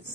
Okay,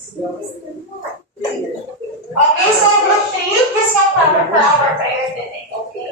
so group 3, please come forward for our prayer today. Okay?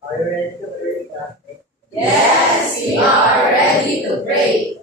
Are you ready to pray, Catholic? Yes, we are ready to pray.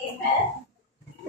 Amen.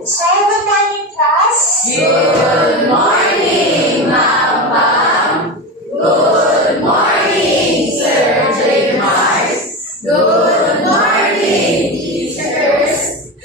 So, good morning, class. Good morning, Mama. Good morning, Sir J. Mars. Good morning, teachers.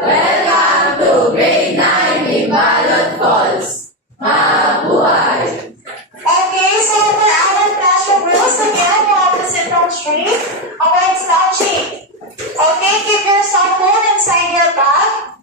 Welcome to grade 9 in Balot Falls. Mabuhay! Okay, so for our classroom rules, again, you have to sit down straight, avoid slouching. Okay, keep your cell phone inside your bag.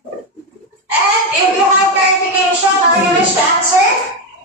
And if you have clarification or you wish to answer,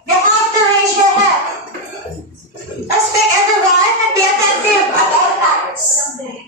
you have to raise your hand. Respect everyone and be attentive at all times.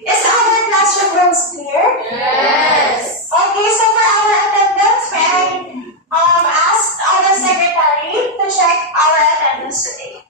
Is our classroom rules clear? Yes! Okay, so for our attendance, may I ask our secretary to check our attendance today.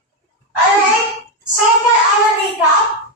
Alright, so for our recap,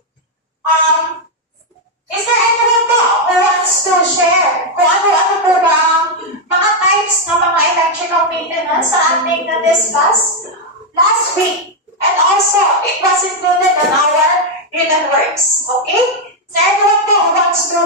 is there anyone po who wants to share kung ano-ano po ba ang mga types ng mga electrical maintenance na ating na-discuss last week? And also, it was included in our written works. Okay? Is there anyone po who wants to,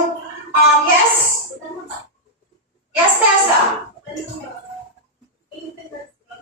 yes? Yes, Tessa?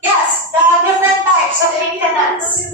Yes, the different types of maintenance.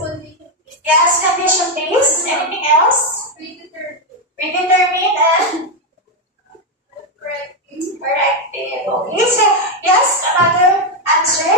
Yes, condition based. Anything else? Predetermined and corrective. Okay, so yes, another answer.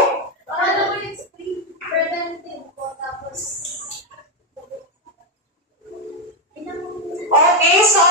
Okay, so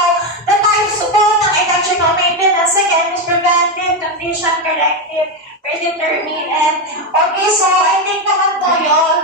the types po ng electrical maintenance again is preventive, condition, corrective, predetermined, and okay, so I think naman po yun,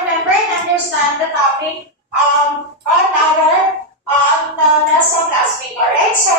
remember and understand the topic on our lesson last week, alright? So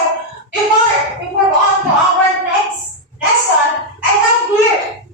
before we move on to our next lesson, I have here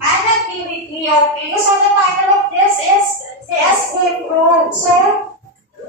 an activity, okay? So the title of this is the escape room. So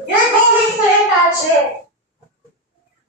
you're going to imagine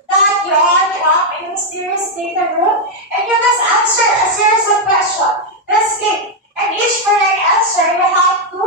that you are trapped in a mysterious data room and you must answer a series of questions to escape. And each correct answer, you have to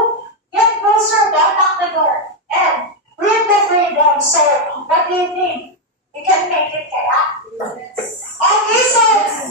get closer to unlock the door and read the freedom. So, what do you think? You can make it, kaya? Okay, so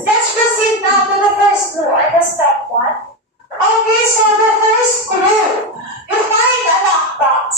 let's proceed now to the first clue, or the step 1. Okay, so the first clue, you find a lockbox.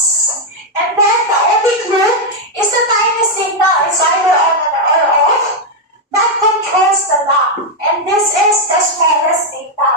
And then the only clue is the tiny signal. It's either on or off. That controls the lock. And this is the smallest data.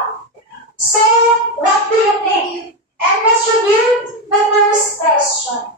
So, what do you think? And let's review the first question.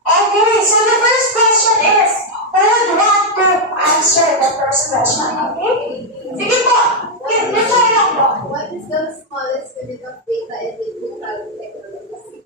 Okay, so the first question is, who would want to answer the first question? Okay? Sige po. Try lang po. What is the smallest unit of data in digital technology?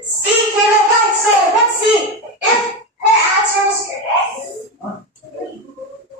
C, kilobytes. So, let's see if her answer is correct.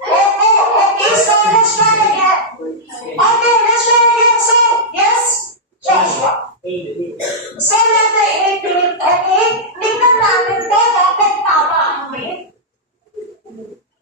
Okay, so let's try again. Okay, let's try again. So, yes, Joshua. So, letter A, Pete. Okay, tingnan natin po kung tama ang Pete.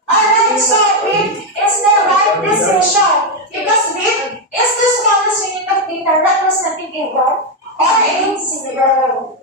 Alright, so Pete is the right decision because Pete is the smallest unit of data representing a row or a zero.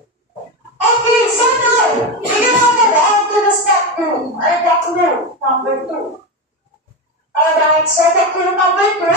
Okay, so now, we're gonna move on to the step 2, or the clue number 2. Alright, so the clue number 2,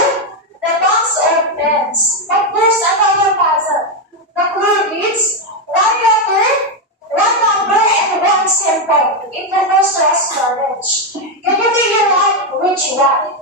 the box opens. But there's another puzzle. The clue reads, one letter, one number, and one symbol. It refers to a storage. Can you figure out which one?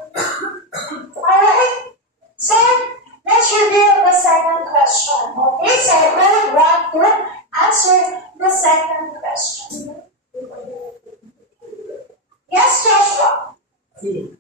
Alright, so let's review the second question. Okay, so who would want to answer the second question? Yes, Joshua. C.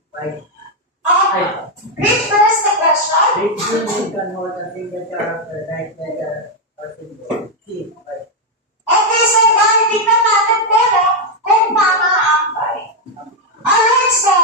Read first the question. symbol? Each unit can hold a single character like letter or symbol. C. Right. Okay, so bye. Tingnan natin po, no, kung tama ang bye. Alright, so,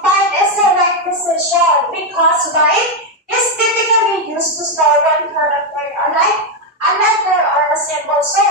byte is the right decision because byte is typically used to store one character, alright? A letter or a symbol. So,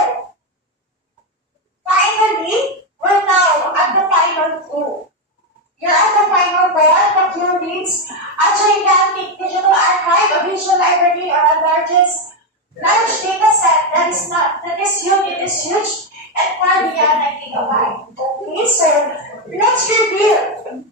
finally, we're now at the final clue. You're at the final goal. The clue reads, a gigantic digital archive, a visual library, or a large data set that this unit is huge and far beyond a gigabyte. Okay, so let's reveal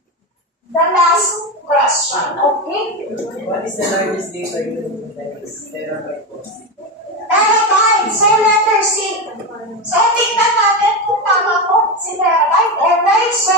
the last question. Okay? What is the largest data unit that is terabyte? Terabyte. So letter C. So tingnan natin kung tama po si terabyte. Alright, so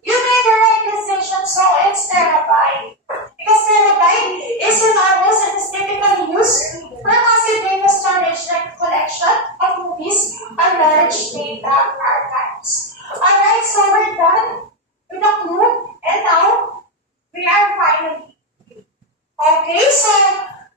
you made the right decision. So it's terabyte. Because terabyte is enormous and is typically used for massive data storage like collection of movies or large data archives. Alright, so we're done with the clue. And now, we are finally. Okay, so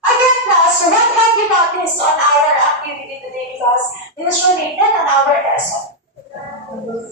again, class, what have you noticed on our activity today? Because this is related on our lesson.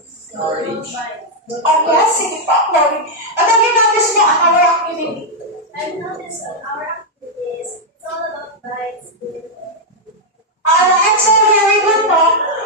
Storage. Oh, yes, sige po, Chloe. What have you noticed mo on our activity? I've noticed on our activities, it's all about bytes. Alright, so very good po.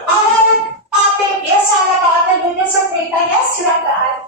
Our topic is all about the units of data. Yes, you want to add?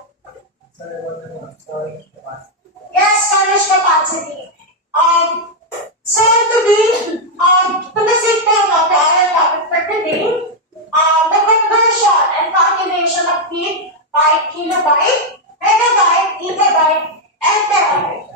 Sorry, what about storage capacity? Yes, storage capacity. So to the simple of our topic for today, the conversion and calculation of bit by kilobyte, megabyte, gigabyte, and terabyte.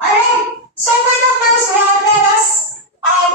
Alright, so for the first one, let us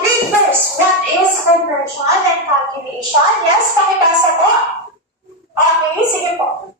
read first what is conversion and calculation. Yes, pakibasa po. Okay, sige po.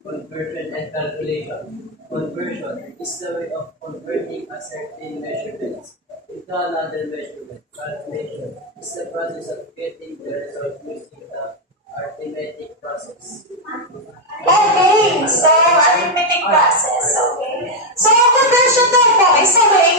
Conversion and calculation. Conversion is the way of converting a certain measurement into another measurement. Calculation is the process of getting the result using the arithmetic process. Okay, so arithmetic process, okay. So conversion daw po is a way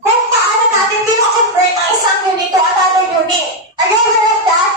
kung paano natin pino-convert ang isang unit to another unit. Are you aware of that?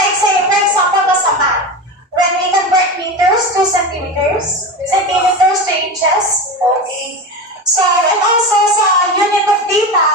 Like say, for example, sa math. When we convert meters to centimeters, centimeters to inches, okay. So, and also sa unit of data,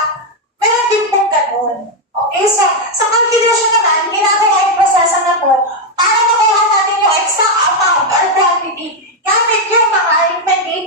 meron din pong ganun. Okay, so sa calculation naman, ginagawa yung proseso na to para makuha natin yung exact amount or quantity gamit yung mga arithmetic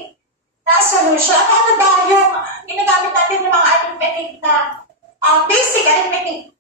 na solution. Ano ba yung ginagamit natin yung mga arithmetic na basic arithmetic?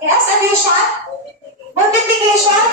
Yes, addition, multiplication,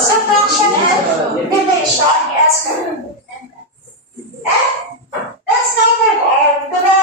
subtraction, and division. Yes. And let's now move on to the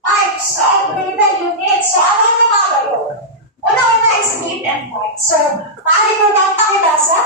types of data units. So, ano na nga ba yun? Una-una is bit and byte. So, maaari po bang pakibasa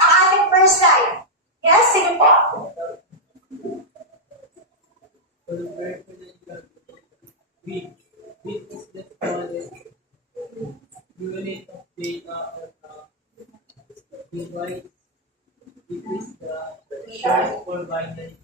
ang ating first slide? Yes, sige po. Conversion and calculation. Bit is the smallest unit of data or device. It is the short for binary.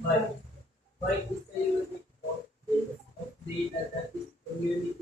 Byte is the unit of data that is commonly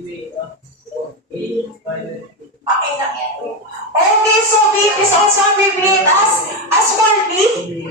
made up of 8 binary. Okay lang yan. Okay, so bit is also abbreviated as small b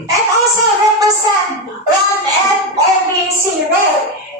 and also represent 1 and only 0.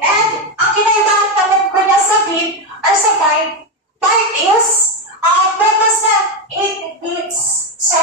And ang kinaibahan naman ko na sa bit or sa byte is represent 8 bits. So,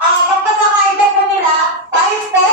ang pagkakaiba po nila, byte po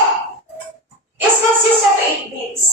is consists of 8 bits,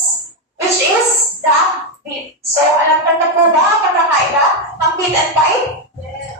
which is the bit. So, alam na po ba ang pagkakaiba ng bit and byte?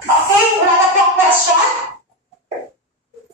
Okay, wala na pong question?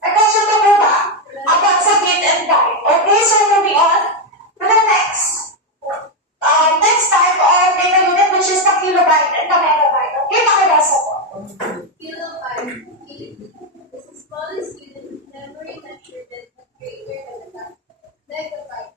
May question na po ba about sa bit and byte? Okay, so moving on to the next. Next type of data unit, which is the kilobyte and the megabyte. Okay, pakibasa po. Kilobyte is the smallest unit of memory measurement and greater than a megabyte.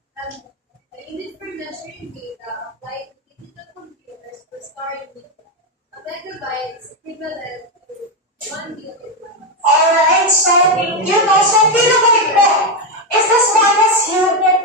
The unit for measuring data applied to digital computers for storing data. A megabyte is equivalent to 1 billion bytes. Alright, so thank you. No, so kilobyte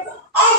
of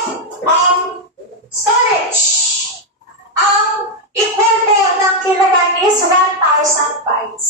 storage. Ang equal po ng kilobyte is 1,000 bytes.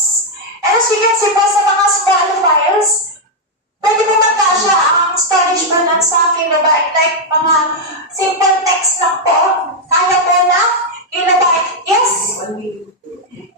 And as you can see po sa mga small files, pwede po magkasya ang storage po ng sa kilobyte. Like mga simple text lang po. Kaya po na kilobyte. Yes? 1 million.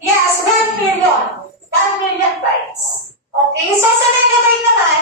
Yes, 1 million. 1 million bytes. Okay? So sa megabyte naman,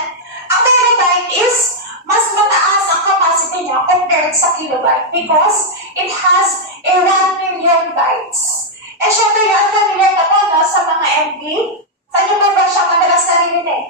ang megabyte is mas mataas ang capacity niya compared sa kilobyte because it has a 1 million bytes. Eh syempre yung familiar na po no, sa mga MB, saan niyo po ba siya madalas naririnig?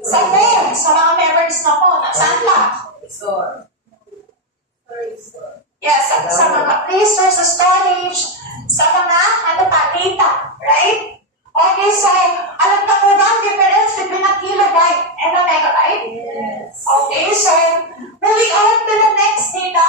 Sa phone, sa mga memories na po, saan pa? Store. Yes, sa mga Play Store, sa storage, sa mga ano pa, data, right? Okay, so alam na po ba ang difference between a kilobyte and a megabyte? Yes. Okay, so moving on to the next data,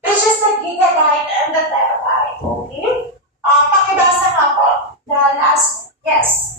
which is the gigabyte and the terabyte. Okay? Pakibasa nga po. The last, yes.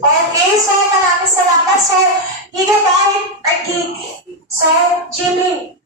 Okay, so maraming salamat. So, gigabyte or gig. So, GB.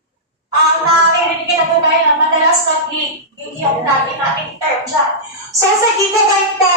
Naririnig na po ba yun? Madalas na gig. Gig yung dati nating term dyan. So, sa gigabyte po,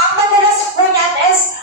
ang madalas po niyan is,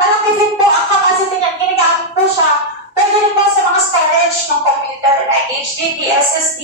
malaki din po ang capacity niyan. Ginagamit po siya. Pwede rin po sa mga storage ng computer like HDD, SSD.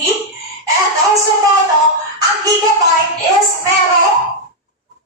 And also po, no, ang gigabyte is merong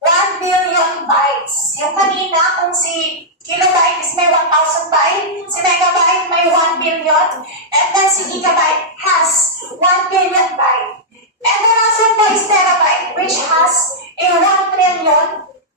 1 billion bytes. Yung kanina, kung si kilobyte is may 1,000 byte, si megabyte may 1 billion, and then si gigabyte has 1 billion byte. And the last one po is terabyte, which has a 1 trillion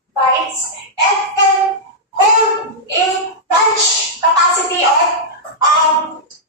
bytes and can hold a large capacity of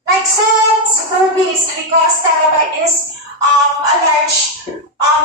like songs, movies, because terabyte is a large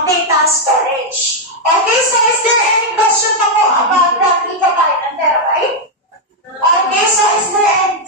data storage. Okay, so is there any question pa po about the gigabyte and terabyte? Okay, so is there?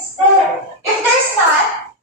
If there's not,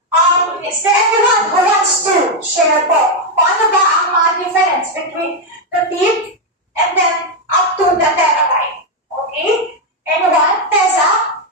is there anyone who wants to share po? Kung ano ba ang mga difference between the bit and then up to the terabyte? Okay? Anyone? Tessa?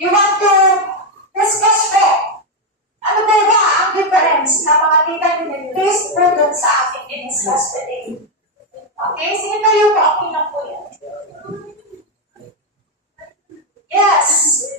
You want to discuss po? Ano po ba ang difference na mga data unit based po dun sa ating i-discuss today? Okay, sige kayo po. Okay lang po yan. Yes,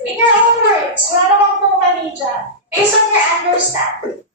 in your own words. Wala namang pong mali dyan. Based on your understanding.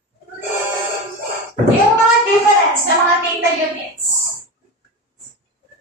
Yung mga difference ng mga data units.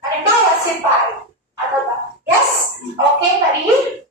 Halimbawa, si pi. Ano ba? Yes? Okay, Marie?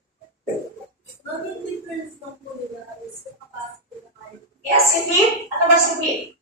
Ang difference ng po nila is yung capacity na kayo. Yes, si Pete? Ano ba si Pete?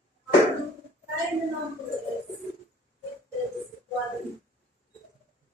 Kaya na lang po is one.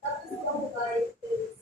Tapos yung byte is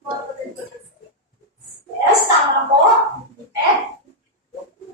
100%. Yes, tama na po. And?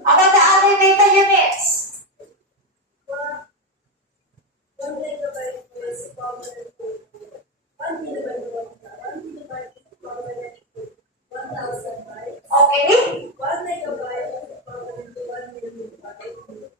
About the other data units? 1 megabyte is equivalent to 1 kilobyte is equivalent to 1,000 bytes. Okay? 1 megabyte is equivalent to 1 million bytes.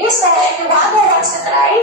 Okay, so anyone who wants to try?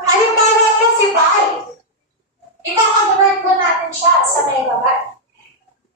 Halimbawa po si Pi. Ika-convert po natin siya sa megawatt.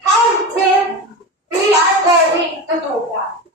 How will we are going to do that?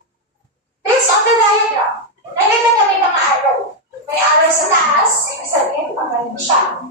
Based on the diagram, nalagyan na may mga arrow. May arrow sa taas, ibig sabihin, pagaling siya.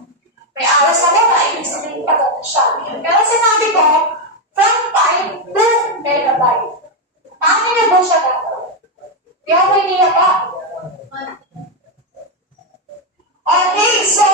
May arrow sa baba, ibig sabihin, pagaling siya. Pero sinabi ko, from 5 to megabyte. Paano niyo ba siya gagawin? Di ako idea pa. Okay, so,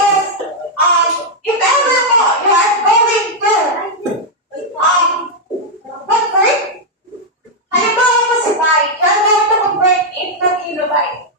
if ever mo, you are going to, convert, halimbawa mo si byte, you are going to convert into kilobyte.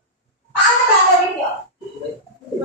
Paano gagawin niyo?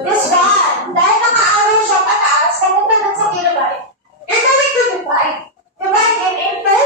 This one, dahil naka-arrow siya pataas, pamunta dun sa kilobyte, you're going to divide. Divide it into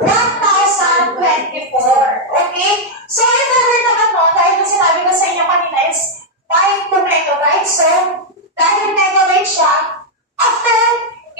1024. Okay? So, if ever naman mo, dahil yung sinabi ko sa inyo kanina is 5 to megabytes. So, dahil megabyte siya, after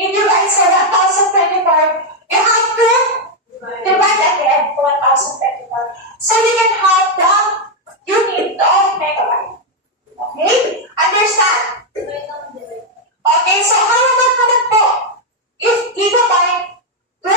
i-divide sa 1024, you have to divide again to 1024. So, you can have the unit of megabyte. Okay? Understand? Okay, so how about naman po? If gigabyte to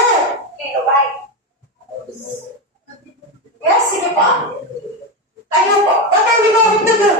kilobyte. Yes, sige po. Kayo po. What are we going to do?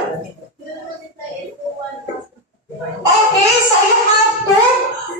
Okay, so you have to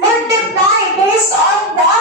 multiply based on the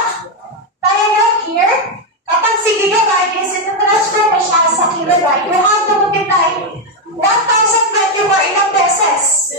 diagram here. Kapag si gigabyte is ito-transfer mo siya sa kilobyte, you have to multiply 1,024 ilang beses?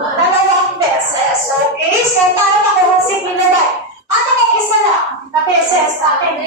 Dalawang beses. Okay, so para makuha si kilobyte. Ano kung isa lang na beses natin?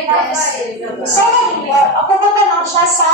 So, yun. Pupunta lang siya sa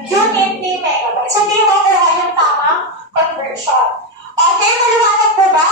unit ni megabyte. So, hindi mo kuha yung tamang conversion. Okay, maliwanag po ba?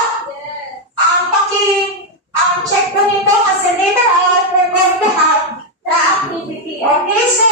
Check po nito kasi later on, we're going to have the activity. Okay, so,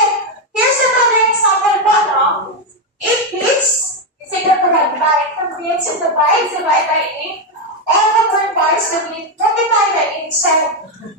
here's another example po, no? 8 bits is equal to 1 byte. From bits into bytes, divide by 8. All the word bytes will be multiplied by 8. So,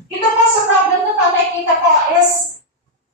ito po sa problem na nakikita ko is,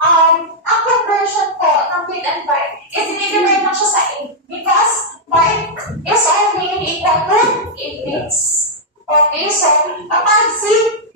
ang conversion po ng bit and byte is i-divide na siya sa 8 because byte is only equal to 8 bits. Okay, so kapag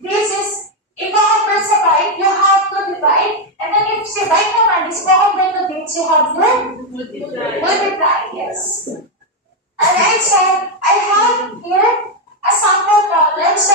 this is i-convert sa byte, you have to divide, and then if si byte naman is convert to bits, you have to multiply. Yes. Alright, so I have here a sample problem. So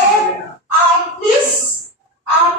please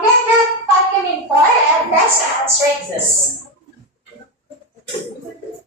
get your calculator and let's answer this.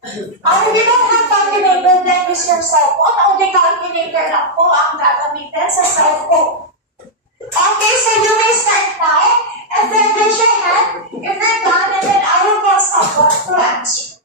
If you don't have calculator, then use your cell phone. Only calculator lang po ang gagamitin sa cell phone. Okay, so you may start now, and then raise your hand if you're done, and then I will call someone to answer.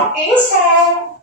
Okay, so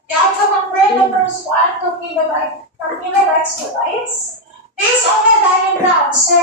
you have to convert the first one to kilobyte, from kilobytes to bytes. Based on the diagram, so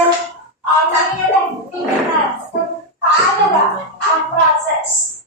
lagi nyo lang tingnan kung paano ba ang process.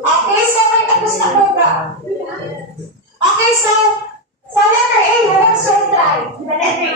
Okay, so may tapos na po ba? Okay, so sa letter A, let's try the letter A.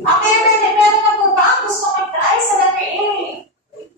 Okay, meron na po ba ang gusto mag-try sa letter A?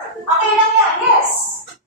Okay lang yan, yes.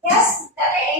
Yes, letter A.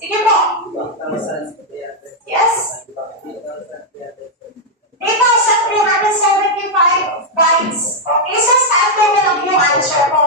Sige po. 1,300. Yes. 8,375 bytes. Okay, so start ko na lang yung answer ko.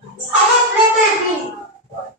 How about letter B?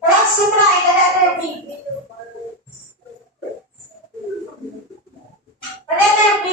Let's try the letter B. The letter B.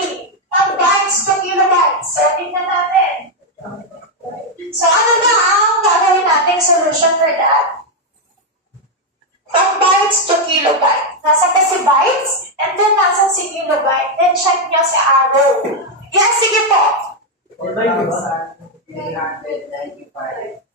From bytes to kilobytes. So, tingnan natin. So, ano na ang gagawin nating solution for that? From bytes to kilobyte. Nasa pa si bytes, and then nasa si kilobyte. Then check nyo si arrow. Yan, sige po.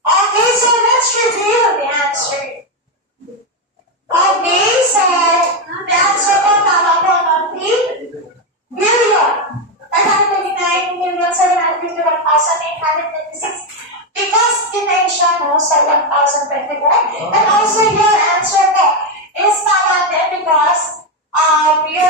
Okay, so let's reveal the answer. Okay, so the answer ko tama po ng 3 billion. 539,751,896. Because tinay siya no, sa 1,024, And also your answer po is tama din because you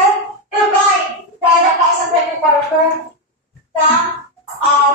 divide the 1,024 to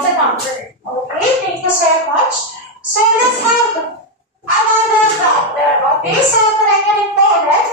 the number. Okay, thank you so much. So let's have another problem. Okay, so try nyo rin po ulit.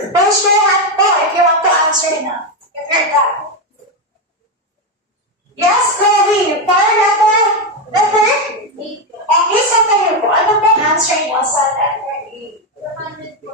Raise your hand po if you want to answer na. If you're done. Yes, Chloe. For letter? Okay, so kayo po. Ano po ang answer niyo sa letter A? 100?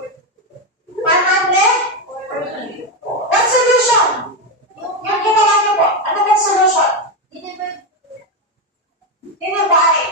What solution? Yung ginawa niyo po. Ano po solution? Dinivide.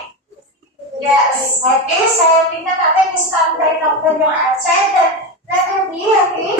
Yes. Okay, so tingnan natin yung standard lang po yung answer. Then, letter B, okay?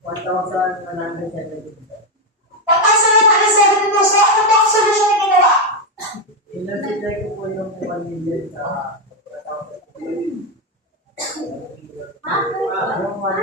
1,170. Tapos na 172. So, ano po ang solution na ginawa? Ilagay ko po yung 1 million sa 1,000. Yung 1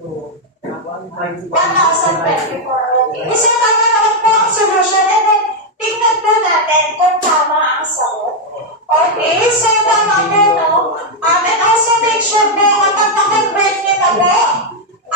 to 1,564. 1,024. Okay. Kasi tama naman po ang solution. And then, tingnan po natin kung tama ang sagot. Okay, so tama po, no? And also make sure po kapag na-convert nyo na po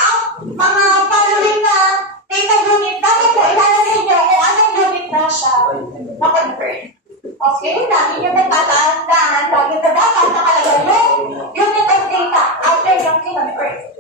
ang mga following na data unit, dapat po ilalagay nyo kung anong unit na siya na-convert. Okay, lagi nyo nagtatandaan, lagi na dapat nakalagay yung unit of data after yung kinonvert.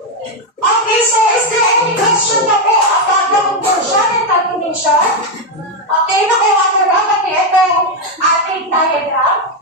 Okay, so is there any question na po about the conversion and calculation? Okay, nakuha mo ba pati itong ating diagram?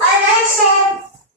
Alright, so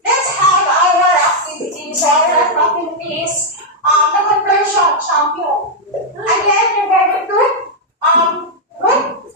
let's have our activities. So our activity is the conversion champion. Again, you're going to group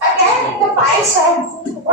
again in the pie. So 1, 4,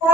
5, 1,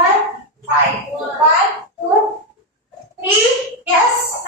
2, 3, yes,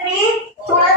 3, 4, 5.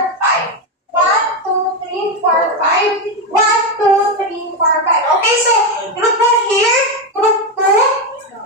1, 2, 3, 4, 5. 1, 2, 3, 4, 5. Okay, so group 1 here, group 2,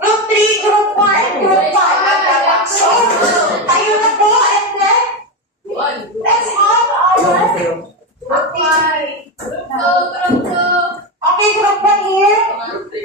group 3, group 4, and group 5. So, tayo na po, and then, let's have our activity. Okay, group 1 here. Group 1.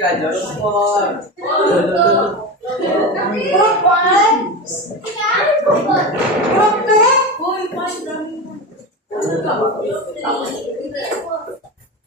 Group 2.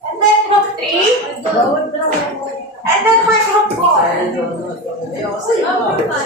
And then group 3. And then for group 4.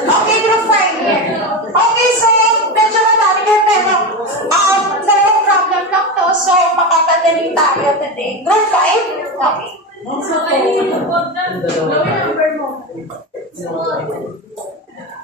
Okay, group 5 here. Okay, so medyo madami kayo pero no problem lang to. So makakadali tayo today. Group 5? Okay.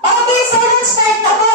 Okay, so let's start na po.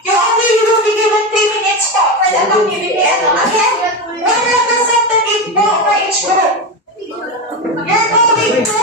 You will be given 3 minutes po for that activity. Again, one representative po for each group. You're going to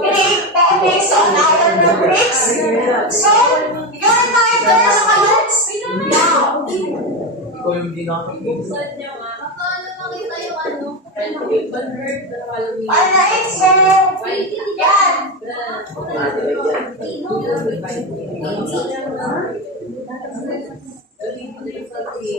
create based on our rubrics. So, your titles comments now. Ikaw yung dinakikita. Alright, so, yan.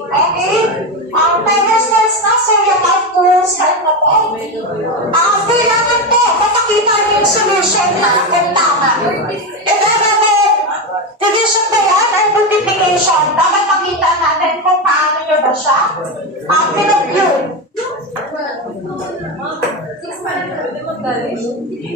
Okay, timer starts na, so you have to start na po. Kailangan po, mapakita niyo yung solution na kung tama. If ever may division ba yan or multiplication, dapat makita natin kung paano nyo ba siya pinag-view.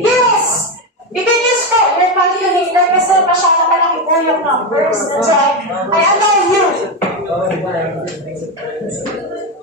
Yes! You can use po your calculator kasi masyado malaki po yung numbers. That's why I allow you.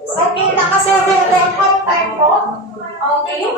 Okay na kasi we don't have time po. Okay?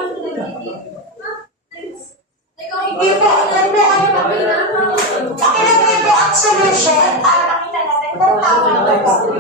Hindi po. Yan po ang pakilagay po ang solution para makita natin kung tama na po.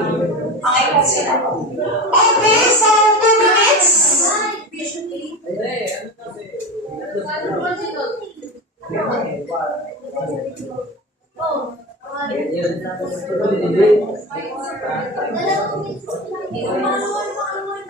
Okay, kasi na po. Okay, so 2 minutes.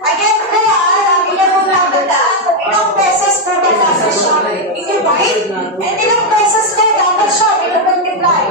Again po, lagi niyo pong tatandaan kung ilang pesos po dapat siya i-divide and ilang pesos po dapat siya i-multiply.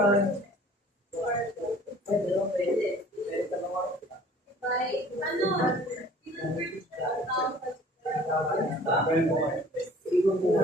By,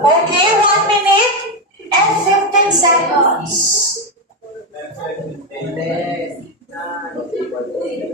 Okay, 1 minute and 15 seconds.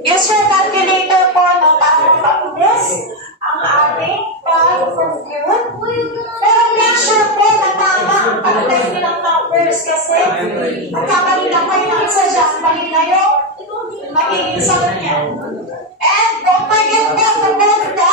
Use your calculator po, no, para mapabilis ang ating pag-compute. Pero make sure po na tama ang pag-type ng numbers kasi magkamali lang kayo ng isa dyan, mali na yung magiging sound niya. And don't forget po to put the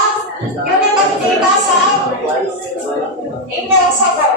unit of data sa inyong sagot.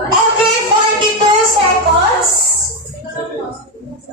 Okay, 42 seconds.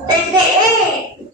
38.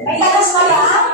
May talas mo lang?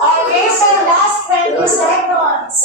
Okay, so last 20 seconds.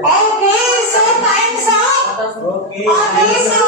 Okay, so time's up. Okay, so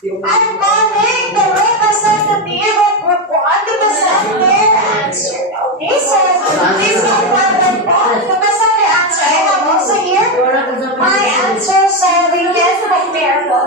I'm calling the representative of Group 1 to present their answer. Okay, so please come forward to present their answer. I have also here my answer so we can compare them.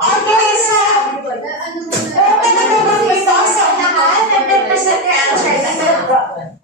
Okay, so open the Google dito sa unahan and then present your answer sa Group 1.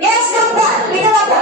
Yes, Group 1. Dito na po.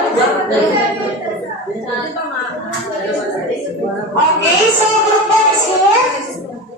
Okay, so Group 1 is here.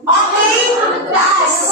Okay, last.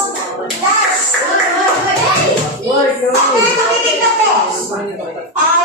Okay, makinig na po.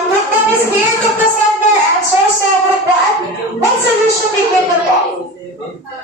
Group 1 is here to present their answer. So Group 1, what solution do you give them po?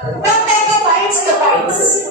From megabytes to bytes.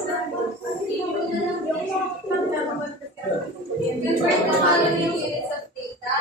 Convert the following units of data.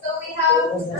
So we have number 1,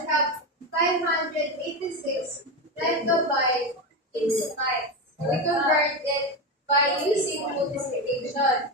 we have 586 megabytes into bytes. We convert it by using multiplication.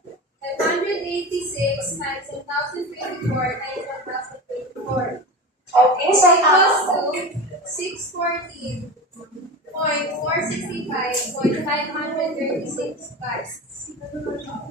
586 times 1024 times 1024 Okay, so equals tama. to 614.465.536 bytes.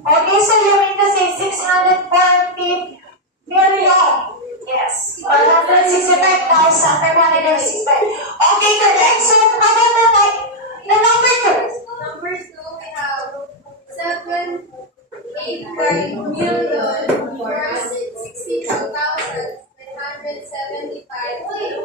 Okay, so you mean to say 640 million. Yes. 165,565. Okay, correct. So how about the number 2? Number 2, we have 785,462,975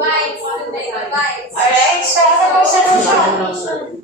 bytes to megabytes. Alright, so ano po solution?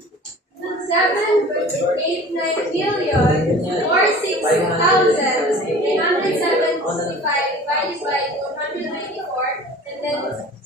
789,406,975 divided by 194 and then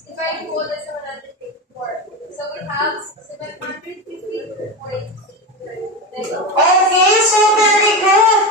divide both as 154. So we have 750.8. Okay, so very good.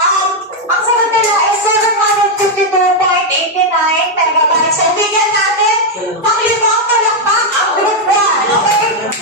Ang sagot nila ay 752.89 megabytes. So bigyan natin ng 5 palakpak ang Group 1. Okay, 1, 2,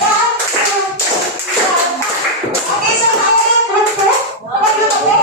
3. Okay, so tawag yung Group 2. Mag-group ako.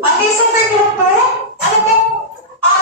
Okay, so for Group 2, ano pong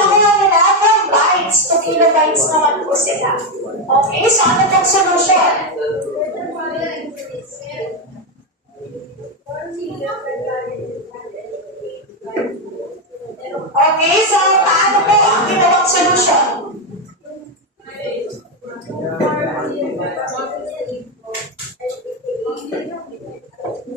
nakuha nila from bytes to kilobytes naman po sila. Okay, so ano pong solution? Okay, so paano po ang ginawang solution?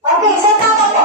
Okay, so tama po.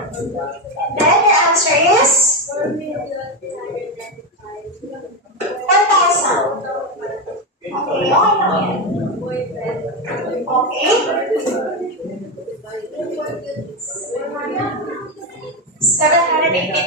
And then your answer is 1,000. Okay, okay lang yan. Okay. 789.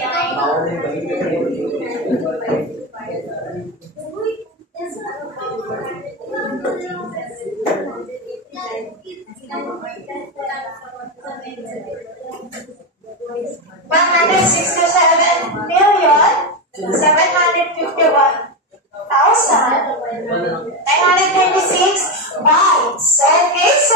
bytes. Okay, so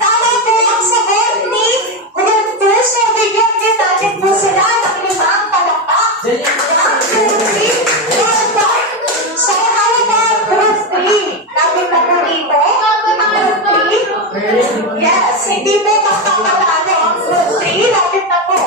tama po ang sagot ni Group 2. So bigyan din natin po sila ng 5 palakpak. 1, 2, 3, 4, 5. So how about Group 3? Lapit na po dito. Group 3. Yes, hindi po magpapatalo ang Group 3. Lapit na po.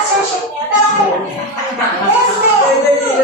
Answer sheet niya. Yes, po.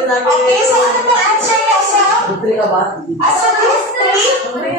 Okay, so ano po answer niya sa Group 3?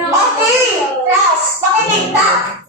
Okay, class, makinig na.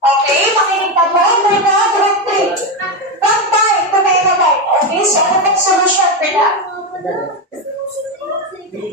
Okay, makinig na po. Muna, Group 3. 1 byte to megabyte. Okay, so ano pong solution for that?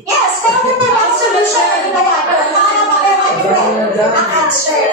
Yes, kung ano po ang solution na ginawa nyo para makuha nyo ang answer.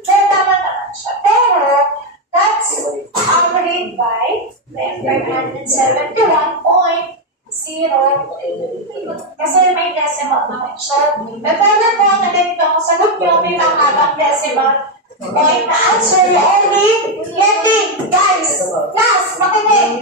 Pero tama naman siya. Pero, that's average by 571.0. Kasi may decimal naman siya. Pero po, na ganito, kung sagot nyo, may manghabang decimal point na answer, you only getting, guys, class, makinig.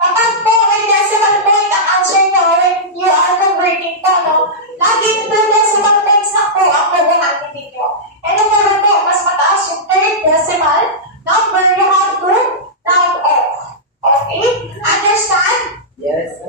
Kapag po may decimal point ang answer nyo when you are converting po, no? Laging 2 decimal points na po ang kukuhanin ninyo. And if ever po, mas mataas yung third decimal number, you have to round off. Okay? Understand? Yes.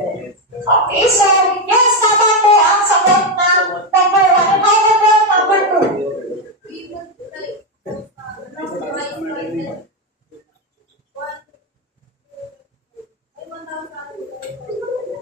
Okay, so, yes, tama po ang sagot ng number 1. And how about number 2?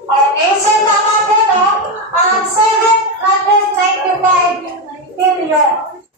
Okay, so tama po, no? Ang 795 billion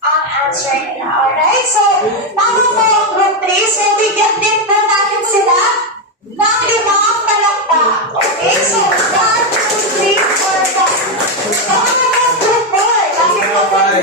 ang answer nila. Alright, so tama po ang Group 3. So bigyan din po natin sila ng 5 palakpak. Okay, so 1, 2, 3, 4, 5. Tama po ang Group 4. Bakit po ang Group 4?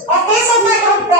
Okay, so for Group 4,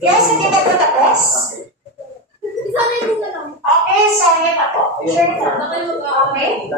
yes, hindi na po tapos. Okay, so yun na po. Sure na. Okay.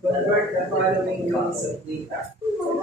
Convert the following units of data.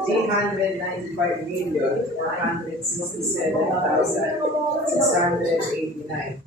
395,467,689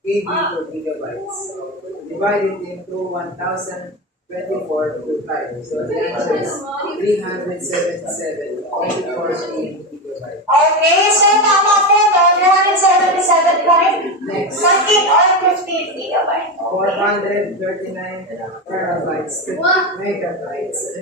KB per gigabytes. Divided into 1,024 to 5. So the answer is 377.14 gigabytes. Okay, so tama po no? 377 point. Next. 14 or 15 gigabyte. 439 terabytes to megabytes.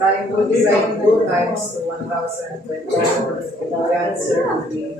Time will divide 2 times to 1,024. The answer will be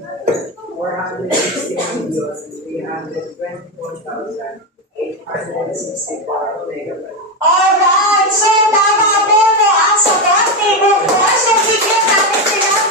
460,324,864 megabytes. Alright, so tama po no? Ang sagot ni Group 4. So bigyan natin sila ng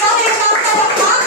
5 palakpak.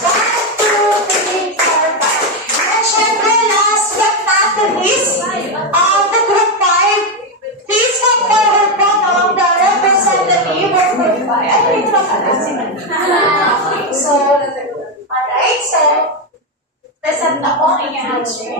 1, 2, 3, 4, 5. And syempre, last but not the least, the Group 5, please come forward po no? The representative of Group 5. Ano yung pala sila? Okay, so, alright, so, present na po ang inyong answer.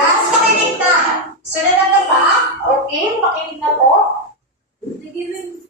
Last, makinig na. Sunod na na ba? Okay, makinig na po.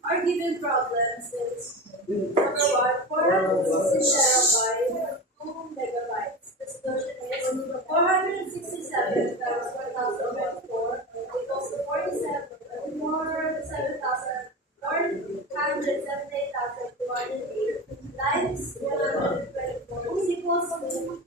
Our given problems is number 1, 467 by 2 megabytes. The solution is 467 times 1,004 equals to 778,208 times 124 is equals to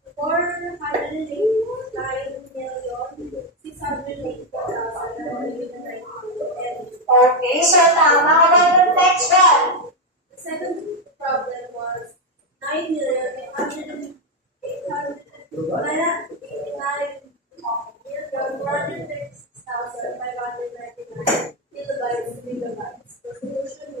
489,684,990. Okay, so tama. How about the next one? The second problem was 9,436,599 kilobytes megabytes. The solution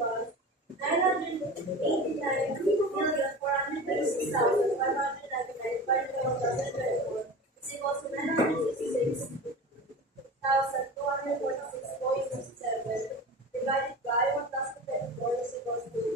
was 989,436,599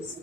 Alright,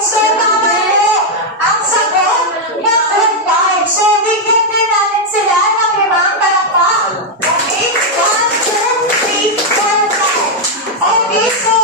so tama po ang sagot ng good time. So, bigyan din natin sila ng limang palakpak. Okay? 1, 2, 3, 4, 5. Okay, so,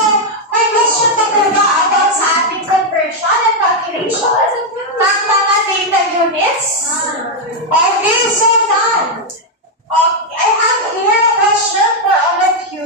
may question pa po ba about sa ating conversion and calculation ng mga data units? Okay, so none. Okay, I have here a question for all of you.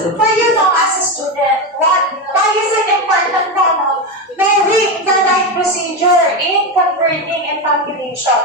For you know, as a student, why is it important to know knowing the right procedure in converting and calculation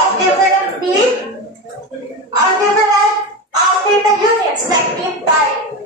of different data units like bit, byte,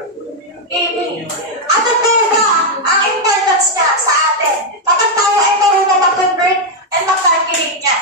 KB? Ano po ba ang importance niya sa atin kapag tayo ay marunong mag-convert and mag-calculate niya?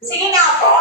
Sige nga po.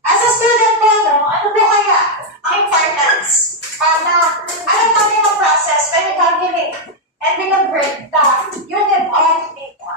As a student po, no, ano po kaya ang importance na alam natin ang process when we calculate and we convert the unit of data?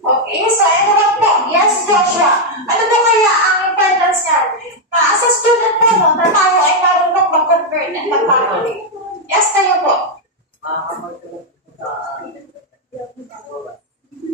Okay, so ano ba po? Yes, Joshua. Ano po kaya ang importance niyan? Na as a student po, no, na tayo ay marunong mag-convert and mag-calculate. Yes, tayo po.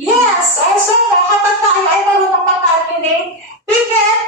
Yes, also, no, kapag tayo ay marunong mag-calculate, we can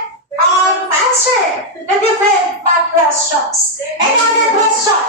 answer the different math questions. Any other question?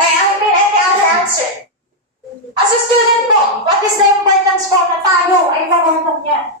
Any other answer? As a student po, what is the importance po na tayo ay marunong yan?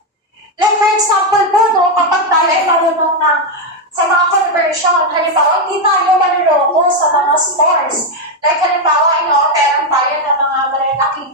Like for example po, no, kapag tayo ay marunong na sa mga conversion, halimbawa, hindi tayo maluloko sa mga stores. Like halimbawa, ino-operan tayo ng mga malalaking,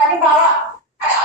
halimbawa,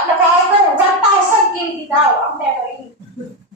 nag-offer 1,000 KB daw ang memory.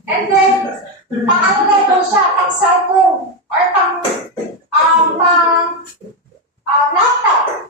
And then, pang ano daw siya, pang cellphone, or pang laptop.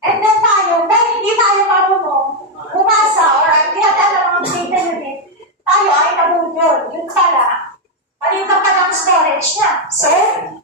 And then tayo, dahil hindi tayo marunong bumasa or hindi natin alam ang data unit, tayo ay nabudol. Yun pala, malita pa ng storage niya. So,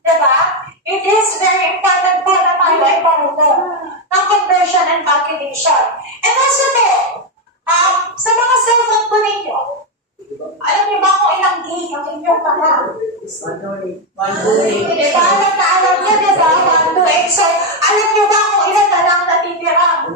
diba? It is very important po na tayo ay marunong ng conversion and calculation. And also po, sa mga cellphone po ninyo, alam niyo ba kung ilang gig ang inyong mga? Diba? Alam niyo, diba? 1 to 8. So, alam niyo ba kung ilan na lang natitirang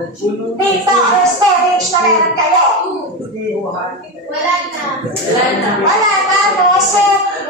data or storage na meron kayo? Wala na. Wala na, no? So,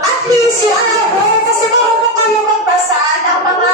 at least you are aware kasi marunong kayo magbasa ng mga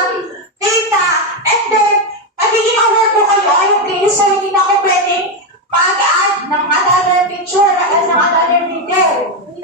data and then, magiging aware po kayo, ay okay, so hindi na ako pwedeng mag-add ng another picture, mag-add ng another video.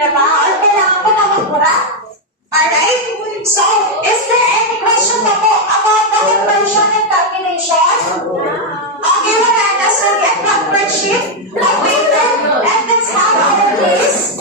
Diba? Or kailangan ko na magbura. Alright? So, is there any question pa po about the conversion and calculation? Okay, wala na. So, get one worksheet, a paper, and let's have our quiz.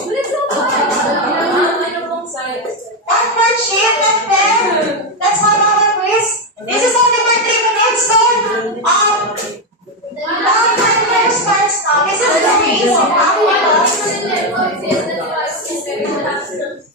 One worksheet, and then let's have our quiz. This is only for 3 minutes, so, now time starts now. This is very easy.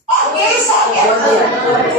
Okay, so get alright?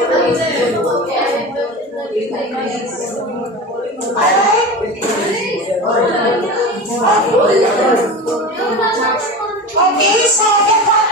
Okay, so get one.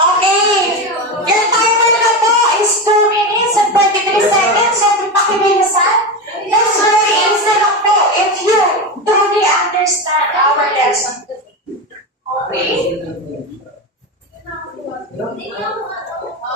Okay, your timer na po is 2 minutes and 33 seconds. So, pakibilisan. That's very easy lang po if you truly understand our lesson today. Okay?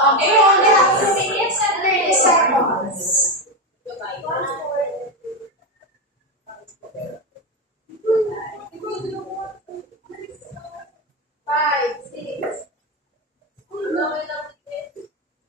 Okay, we only have 2 minutes and 30 seconds.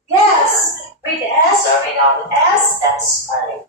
Yes, with S or without S, that's correct.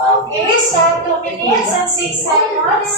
Okay, so 2 minutes and 6 seconds.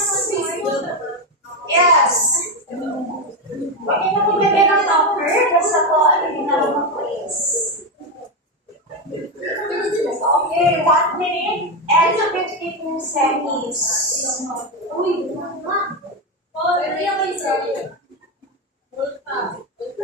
Yes. Okay na po bigyan ng number. Basta po, alin na lang ang quiz. Okay, 1 minute and 52 seconds.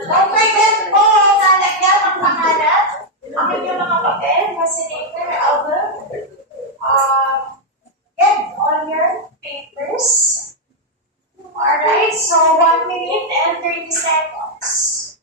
Don't forget po, lalagyan ng pangalan. Ang inyong mga papel, vaccinator, album. Get on your letters. Alright, so 1 minute and 30 seconds.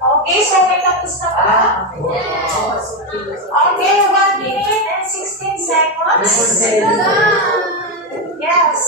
Okay, so may tapos na ba? Okay, 1 minute and 16 seconds. Yes.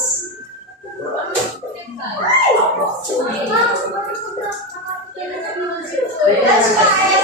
That's fine.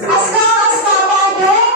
As long as tama yung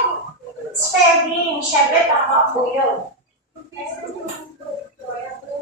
spelling, syempre tama po yun.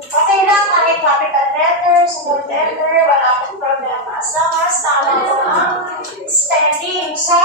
Okay lang, kahit capital letter, small letter, wala akong problema. As long as tama po ang spelling. So,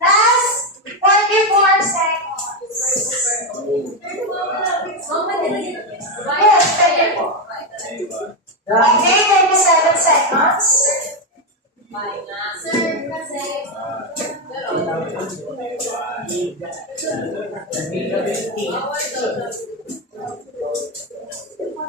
last 44 seconds. Yes, pwede po. Okay, 27 seconds. Sir, kasi,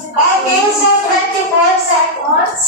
Okay, so 24 seconds.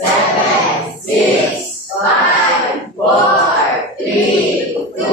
7, 6, 5, 4, 3, 2, 1.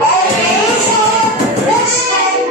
Okay, so let's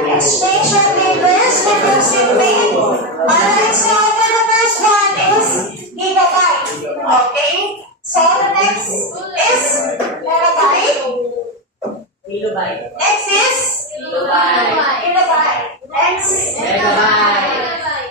exchange your papers with your seatmate. Alright, so for the first one is gigabyte. Okay, so the next is terabyte. Next is kilobyte. Next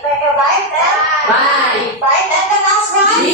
megabyte and byte. And the last one?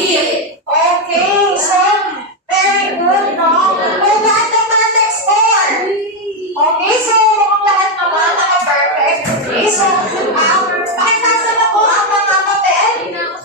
Okay, so very good, no? Look at the perfect score. Okay, so mukhang lahat naman naka-perfect. Okay, so pakitasa na po ang mga papel.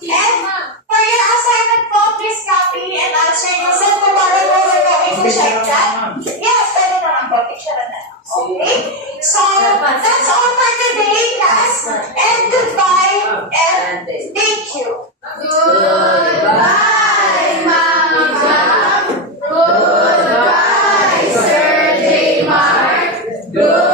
And for your assignment po, please copy and answer yourself. Tomorrow po we're going to check that. Yes, pwede naman po. Picture na lang. Okay? So, that's all for today, class. And goodbye and thank you. Goodbye.